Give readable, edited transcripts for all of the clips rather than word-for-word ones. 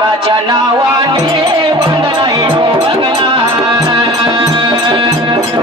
काच्या नावाने बांधलाय तो बंगला,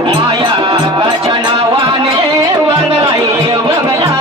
माया काच्या नावाने बांधलाय बंगला.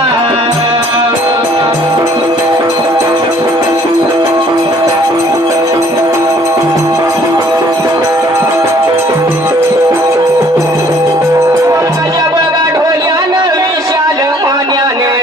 माझ्या बघा ढोल्यानं विशाल मान्याने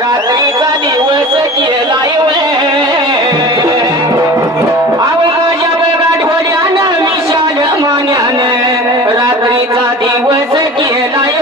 रात्रीचा दिवस केलाय रात्रीचा दिवस केलाय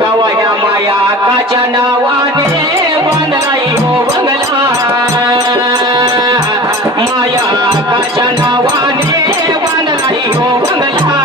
गवया माया काच्या नावाने बांधलाय हो बंगला, माया काच्या नावाने बांधलाय हो बंगला.